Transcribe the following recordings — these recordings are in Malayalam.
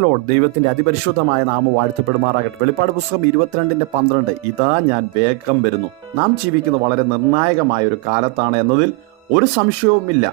ലോർഡ് ദൈവത്തിന്റെ അതിപരിശുദ്ധമായ നാമം വാഴ്ത്തപ്പെടുമാറാകട്ടെ. വെളിപ്പാട് പുസ്തകം 22:12 ഇതാ ഞാൻ വേഗം വരുന്നു. നാം ജീവിക്കുന്ന വളരെ നിർണായകമായ ഒരു കാലത്താണ് എന്നതിൽ ഒരു സംശയവുമില്ല.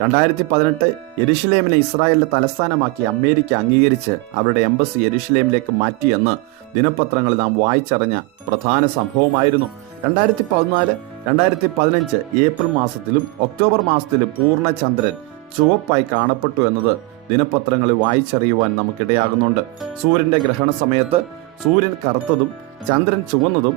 2018 യെരുശലേമിനെ ഇസ്രായേലിന്റെ തലസ്ഥാനമാക്കി അമേരിക്ക അംഗീകരിച്ച് അവരുടെ എംബസി യെരുശലേമിലേക്ക് മാറ്റിയെന്ന് ദിനപത്രങ്ങളിൽ നാം വായിച്ചറിഞ്ഞ പ്രധാന സംഭവമായിരുന്നു. 2014 2015 ഏപ്രിൽ മാസത്തിലും ഒക്ടോബർ മാസത്തിലും പൂർണ്ണചന്ദ്രൻ ചുവപ്പായി കാണപ്പെട്ടു എന്നത് ദിനപത്രങ്ങളിൽ വായിച്ചറിയുവാൻ നമുക്കിടയാകുന്നുണ്ട്. സൂര്യന്റെ ഗ്രഹണ സമയത്ത് സൂര്യൻ കറുത്തതും ചന്ദ്രൻ ചുവന്നതും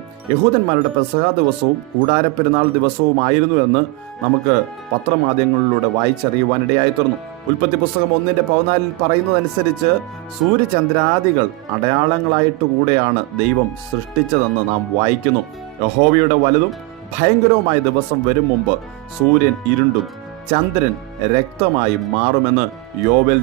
യഹൂദന്മാരുടെ പെസഹ ദിവസവും കൂടാരപ്പെരുന്നാൾ ദിവസവുമായിരുന്നു എന്ന് നമുക്ക് പത്രമാധ്യമങ്ങളിലൂടെ വായിച്ചറിയുവാനിടയായി തീർന്നു. ഉൽപ്പത്തി പുസ്തകം 1:14 പറയുന്നതനുസരിച്ച് സൂര്യചന്ദ്രാദികൾ അടയാളങ്ങളായിട്ടുകൂടെയാണ് ദൈവം സൃഷ്ടിച്ചതെന്ന് നാം വായിക്കുന്നു. യഹോവയുടെ വലുതും ഭയങ്കരവുമായ ദിവസം വരും മുമ്പ് സൂര്യൻ ഇരുണ്ടും ചന്ദ്രൻ രക്തമായി മാറുമെന്ന് യോബേൽ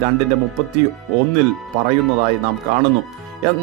2:31 പറയുന്നതായി നാം കാണുന്നു.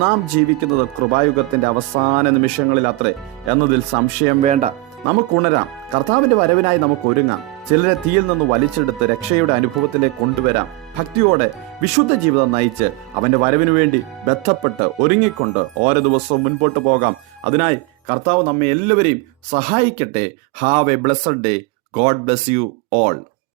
നാം ജീവിക്കുന്നത് കൃപായുഗത്തിന്റെ അവസാന നിമിഷങ്ങളിൽ അത്രേ എന്നതിൽ സംശയം വേണ്ട. നമുക്കുണരാം. കർത്താവിന്റെ വരവിനായി നമുക്ക് ഒരുങ്ങാം. ചിലരെ തീയിൽ നിന്ന് വലിച്ചെടുത്ത് രക്ഷയുടെ അനുഭവത്തിലേക്ക് കൊണ്ടുവരാം. ഭക്തിയോടെ വിശുദ്ധ ജീവിതം നയിച്ച് അവന്റെ വരവിനു വേണ്ടി ബന്ധപ്പെട്ട് ഒരുങ്ങിക്കൊണ്ട് ഓരോ ദിവസവും മുൻപോട്ട് പോകാം. അതിനായി കർത്താവ് നമ്മെ എല്ലാവരെയും സഹായിക്കട്ടെ. Have A blessed day. God bless you all.